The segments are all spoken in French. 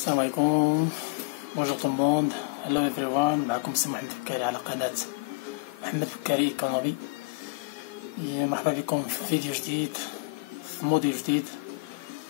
السلام عليكم. بونجور تو موند. هلو ايفريوان، معكم سي محمد بكاري على قناة محمد بكاري ايكونومي. مرحبا بكم في فيديو جديد، في موديل جديد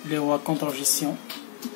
اللي هو كونترول جيستيون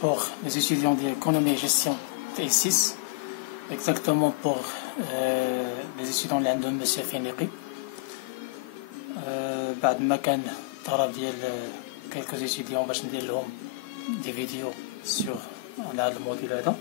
بور لي ستوديون ديال ايكونومي اي جيستيون تي 6 اكزاكتومون بور لي ستوديون اللي عندهم مسيو فينيقي. بعد ما كان طلب ديال كالكو ستوديون باش ندير لهم دي فيديو سور على هذا الموديل هذا.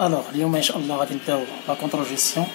الوغ اليوم ان شاء الله غادي نبداو لا كونترول جيستيون.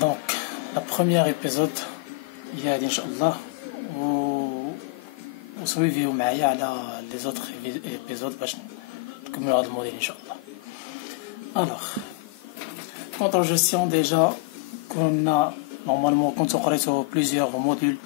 دونك لا بروميير ايبيزود هي هادي ان شاء الله، و سويفيو معايا على لي زوتر ايبيزود باش نكملو هذا الموديل ان شاء الله. الوغ كونترول جيستيون ديجا كنا نورمالمون كنت قريتو بليزيور موديل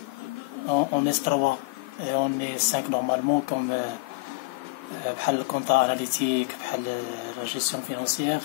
اون اس 3 et on est 5 normalement comme بحال الكونتا اناليتيك، بحال لا جيستيون فينانسيير.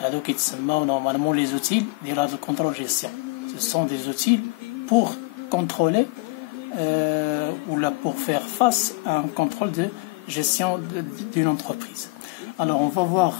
هادو كيتسماو نورمالمون لي زوتيل ديال هاد الكونترول جيستيون. Ce sont des outils pour contrôler ou là pour faire face à un contrôle de gestion d'une entreprise. Alors on va voir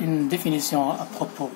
une définition à propos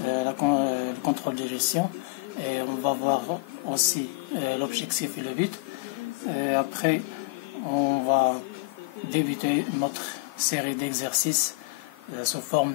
le contrôle de gestion, et on va voir aussi l'objectif et le but. Et après on va débuter notre série d'exercices sous forme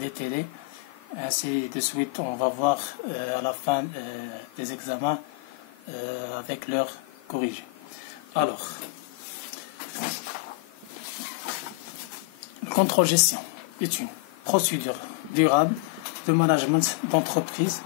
DTD. Ainsi de suite, on va voir à la fin des examens avec l'heure corrigée. Alors, le contrôle gestion est une procédure durable de management d'entreprise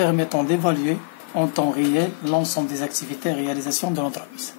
permettant d'évaluer en temps réel l'ensemble des activités et réalisations de l'entreprise.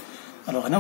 Alors, on a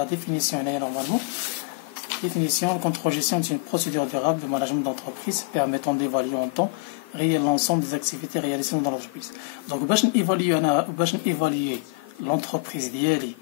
la définition normalement. Définition: le contrôle gestion est une procédure durable de management d'entreprise permettant d'évaluer en temps réel l'ensemble des activités réalisées dans l'entreprise. Donc, باش évaluer l'entreprise ديالي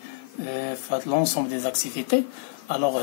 في l'ensemble des activités. Alors,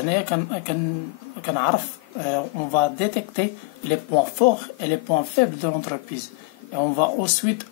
on va détecter les points forts et les points faibles de l'entreprise. Et on va ensuite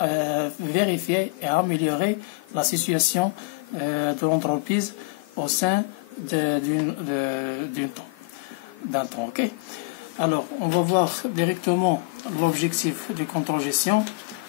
vérifier et améliorer la situation de l'entreprise au sein d'un temps. Ok. Alors, on va voir directement l'objectif du contrôle gestion.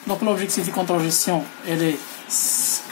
Donc, l'objectif du contrôle gestion, elle est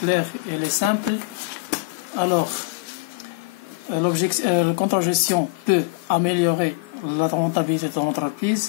claire, elle est simple. Alors, le contrôle gestion peut améliorer la rentabilité de l'entreprise,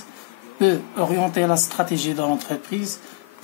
peut orienter la stratégie de l'entreprise,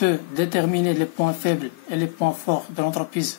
peut déterminer les points faibles et les points forts de l'entreprise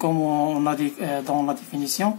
comme on a dit dans la définition,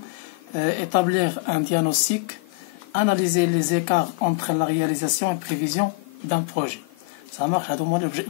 établir un diagnostic, analyser les écarts entre la réalisation et prévision d'un projet. Ça marche à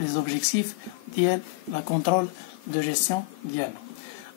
les objectifs de la contrôle de gestion d'IANO.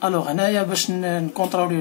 Alors, pour contrôler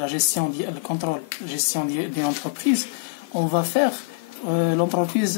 la gestion d'une entreprise, on va faire l'entreprise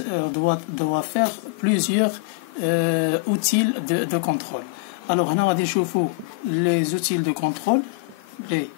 doit faire plusieurs outils de contrôle. Alors, on va voir les outils de contrôle. Les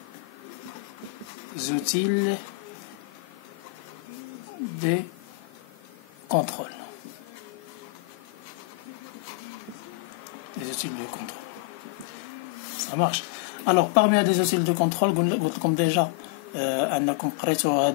outils de contrôle. Les outils de contrôle. Ça marche. Alors, parmi les outils de contrôle, comme déjà, أنكم قريتوا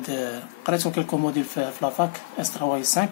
quelques modules في la fac S3 et 5.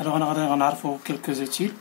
Alors, on va نعرفوا quelques outils.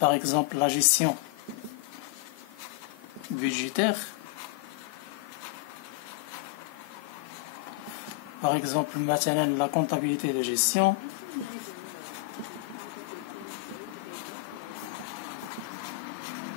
Par exemple, la gestion budgétaire. Par exemple, maintenant, la comptabilité de gestion.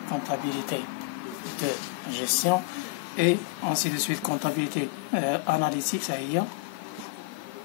Comptabilité de gestion. Et ainsi de suite, comptabilité analytique, ça y est.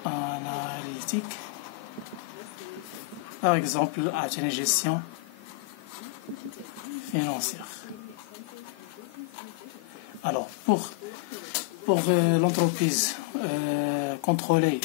Analytique. Par exemple, la gestion financière. Alors, pour l'entreprise, contrôler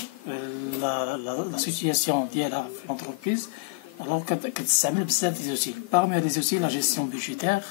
la situation de l'entreprise, alors que ça met des outils. Parmi les outils, la gestion budgétaire,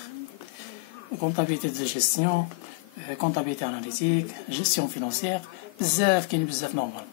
comptabilité de gestion, comptabilité analytique, gestion financière, bzaf normal.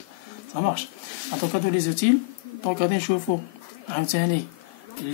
Ça marche. En tout cas, tous les outils, donc on va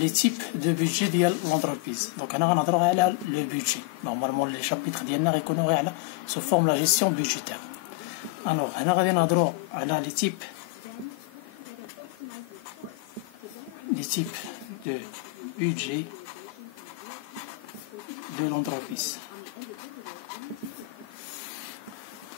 les types de budget de l'entreprise. Donc on va voir le budget. Normalement, les chapitres d'IANA sous forme de la gestion budgétaire. الوغ هنا غادي نهضرو على لي تيب de budget de l'entreprise.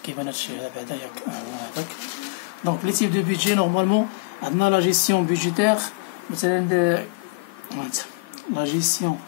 كيبان هادشي بعدا ياك هذاك. دونك لي تيب دو بيدجي نورمالمون عندنا لا جيستيون بيدجيتير مثلا لا جيستيون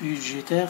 بيدجيتير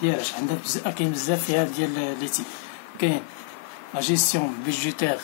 ديالاش عندها كاين بزاف فيها ديال لي تيب. كاين لا جيستيون بيدجيتير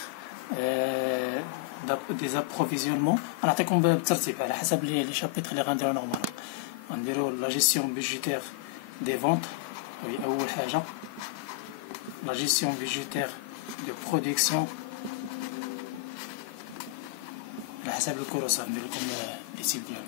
دي زابروفيزيونمون. غنعطيكم بالترتيب على حسب لي شابيتر اللي غنديرو نورمالمون. غنديرو لا جيستيون بيدجيتير دي فونت هي اول حاجه. لا جيستيون بيدجيتير دو برودكسيون على حسب الكورس غندير لكم لي تيب ديالو.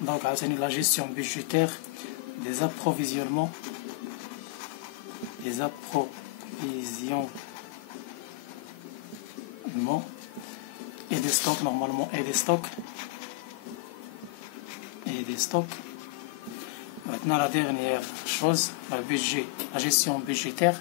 دونك عاوتاني لا جيستيون بيدجيتير دي زابروفيزيونمون et des stocks normalement et des stocks. Maintenant la dernière chose, le budget, la gestion budgétaire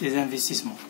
des investissements.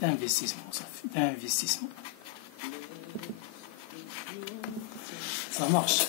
D'investissement. Ça marche.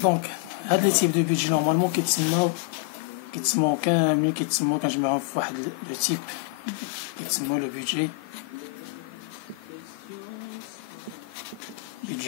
Donc هاد لي تيب دو بيدجي نورمالمون كيتسموا كاملين كنجمعوهم في واحد لو تيب كيتسموا لو بيدجي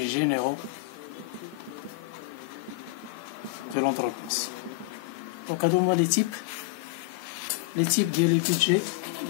جينيرو دو لونتربريز. دونك هادو هما لي تيب ديال لي بيدجي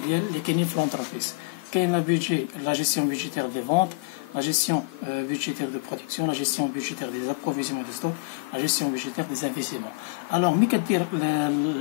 ديال اللي كاينين في لونتربريز. كاين لا بيدجي لا جيستيون بيدجيتير دي فونت, la gestion budgétaire de production, la gestion budgétaire des approvisionnements de stock, la gestion budgétaire des investissements. Alors, ملي كدير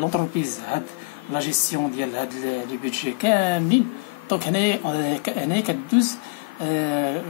l'entreprise هاد la gestion ديال هاد لي بيدجي كاملين, دونك هنايا كدوز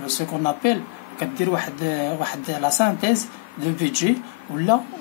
ce qu'on appelle كدير واحد لا سانتيز دو بيدجي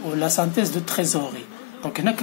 ولا سانتيز دو تريزوري. دونك هنا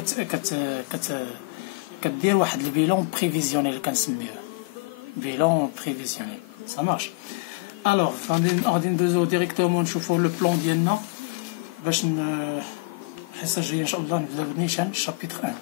كدير واحد البيلون بريفيزيونيل كنسميوه بيلون بريفيزيونيل. Ça marche. Alors غادي ندوزو ديريكتومون نشوفو لو بلان ديالنا باش الحصه الجايه ان شاء الله نبداو نيشان شابيتر 1.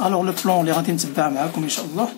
الوغ لو بلان اللي غادي نتبع معاكم ان شاء الله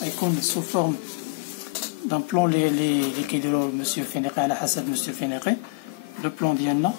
غيكون سو فورم دان بلان اللي كيديرو مسيو فينيقي على حسب مسيو فينيقي. لو بلان ديالنا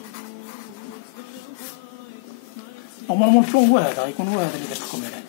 نورمالمون البلان هو هذا, غيكون هو هذا اللي درت لكم عليه.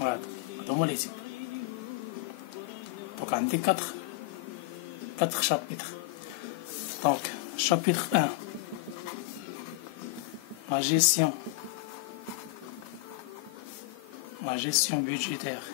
هذا هما لي تيب. دونك عندي 4 chapitres. Donc, chapitre 1, la gestion budgétaire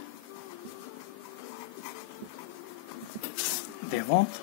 des ventes.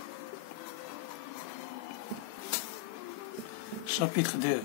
Chapitre 2,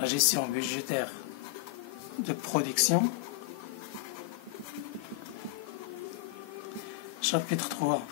la gestion budgétaire de production. Chapitre 3,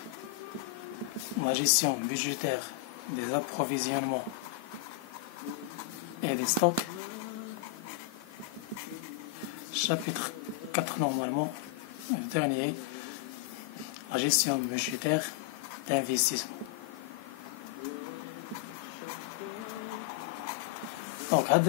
la gestion budgétaire des approvisionnements et des stocks. Chapitre 4 normalement, le dernier, la gestion budgétaire d'investissement. Donc la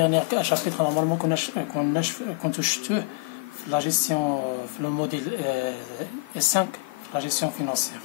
dernière chapitre normalement qu'on touche tout, la gestion, le modèle S5, la gestion financière.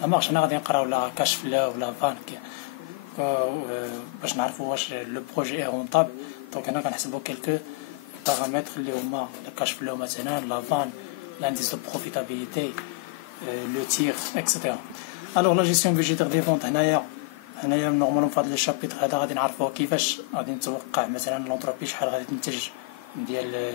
Ça marche. هنا غادي نقراو لا كاش فلو ولا بانك باش نعرفوا واش لو بروجي اي رونطابل. دونك هنا كنحسبوا كيلكو بارامتر اللي هما لا كاش فلو مثلا, لا فان, لانديس دو بروفيتابيليتي, لو تير اكسيتيرا. الوغ لا جيستيون بيدجيتير دي فونت هنايا نورمالمون في هذا لي شابيتر هذا غادي نعرفوا كيفاش غادي نتوقع مثلا لونتروبريز شحال غادي تنتج ديال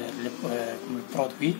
البرودوي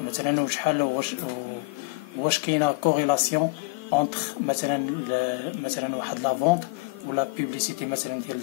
مثلا, وشحال واش كاينه كوريلاسيون entre مثلا واحد لا فونت ولا بوبليسيتي مثلا ديال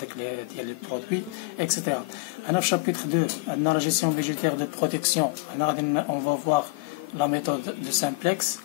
لي برودوي اكسيتيرا. هنا في شابيتر 2 عندنا لا جيستيون فيجيتير دو بروتيكسيون. هنا غادي اون فوا فوار لا ميثود دو سامبلكس.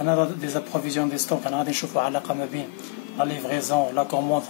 هنا دي زابروفيزيون دي ستوك. هنا غادي نشوفوا علاقه ما بين لا ليفريزون لا كوموند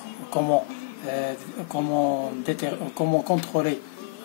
كومون كونترولي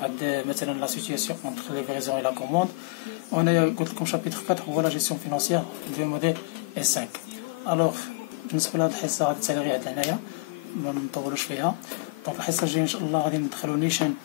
هاد مثلا لا سيتوياسيون entre ليفريزون et la commande. وهنايا قلت لكم شابيتر 4 هو لا جيستيون فينانسيير دو موديل S5. الوغ بالنسبه لهاد الحصه غادي تسالي غير عند هنايا. ما نطولوش فيها. دونك الحصه الجايه ان شاء الله غادي ندخلو نيشان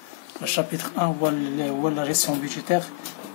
الشابيتر 1 هو لا جيستيون بيدجيتير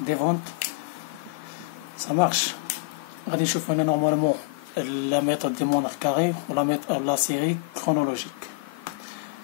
دي فونت. سا مارش. غادي نشوفو هنا نورمالمون لا ميثود دي مونر كاري ولا ميثود لا سيري كرونولوجيك.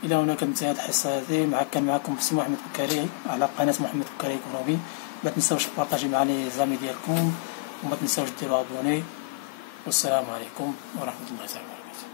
الى هنا كانت هذه الحصه هذه كان معكم بسم محمد بكاري على قناه محمد بكاري ايكونومي. ما تنساوش بارطاجي مع لي زامي ديالكم وما تنساوش ديروا ابوني. والسلام عليكم ورحمه الله وبركاته.